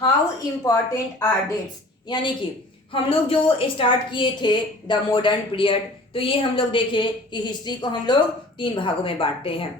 How important are dates, यानी कि हम लोग जो स्टार्ट किए थे द मॉडर्न पीरियड, तो ये हम लोग देखे कि हिस्ट्री को हम लोग 3 भागों में बांटते हैं,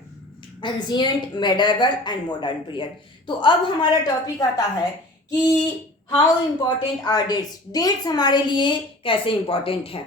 ancient, medieval and modern period. तो अब हमारा टॉपिक आता है कि how important are dates, dates हमारे लिए कैसे इम्पॉर्टेंट हैं।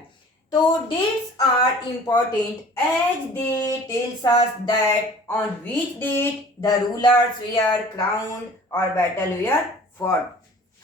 तो dates are important as they tells us that on which date the rulers were crown और बैटल वेयर फॉट।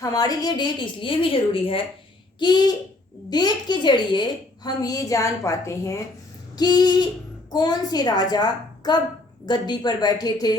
हमारे लिए डेट इसलिए भी जरूरी है कि डेट के जरिए हम ये जान पाते हैं कि कौन से राजा कब गद्दी पर बैठे थे,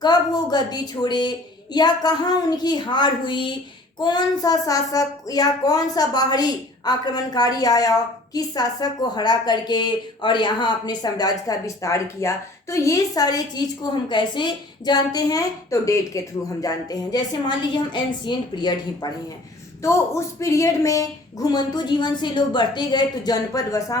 कब वो गद्दी छोड़े या कहाँ उनकी हार हुई, कौन सा शासक या कौन सा बाहरी आक्रमणकारी आया किस शासक को हरा करके और यहाँ अपने साम्राज्य का विस्तार किया। तो ये सारे चीज़ को हम कैसे जानते हैं, तो डेट के थ्रू हम जानते हैं। जैसे मान लीजिए हम एंशिएंट पीरियड ही पढ़े हैं, तो उस पीरियड में घुमंतु जीवन से लोग बढ़ते गए, तो जनपद बसा,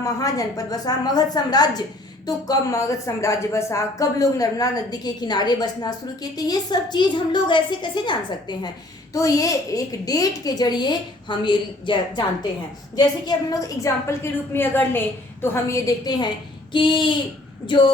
महाजनपद बसा, मगध साम्राज्य, तो कब मगध साम्राज्य बसा, कब लोग नर्मदा नदी के किनारे बसना शुरू किए, तो ये सब चीज़ हम लोग ऐसे कैसे जान सकते हैं, तो ये एक डेट के जरिए हम ये जानते हैं। जैसे कि हम लोग एग्जाम्पल के रूप में अगर लें तो हम ये देखते हैं कि जो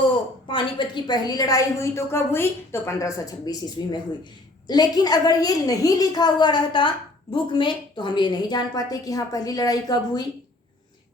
पानीपत की पहली लड़ाई हुई तो कब हुई, तो 1526 ईस्वी में हुई। लेकिन अगर ये नहीं लिखा हुआ रहता बुक में तो हम ये नहीं जान पाते कि हाँ पहली लड़ाई कब हुई।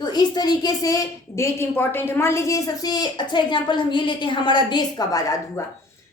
तो इस तरीके से डेट इंपॉर्टेंट है। मान लीजिए सबसे अच्छा एग्जांपल हम ये लेते हैं, हमारा देश कब आज़ाद हुआ।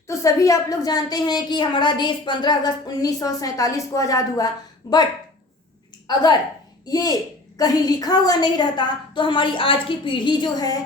तो सभी आप लोग जानते हैं कि हमारा देश 15 अगस्त 1947 को आज़ाद हुआ, बट अगर ये कहीं लिखा हुआ नहीं रहता तो हमारी आज की पीढ़ी जो है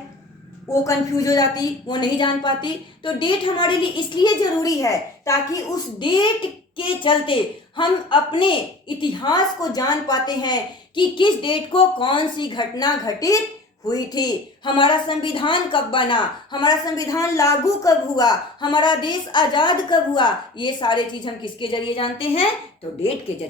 वो कंफ्यूज हो जाती, वो नहीं जान पाती। तो डेट हमारे लिए इसलिए ज़रूरी है ताकि उस डेट के चलते हम अपने इतिहास को जान पाते हैं कि किस डेट को कौन सी घटना घटित हुई थी, हमारा संविधान कब बना, हमारा संविधान लागू कब हुआ, हमारा देश आज़ाद कब हुआ। ये सारे चीज़ हम किसके जरिए जानते हैं, तो डेट के जरिए।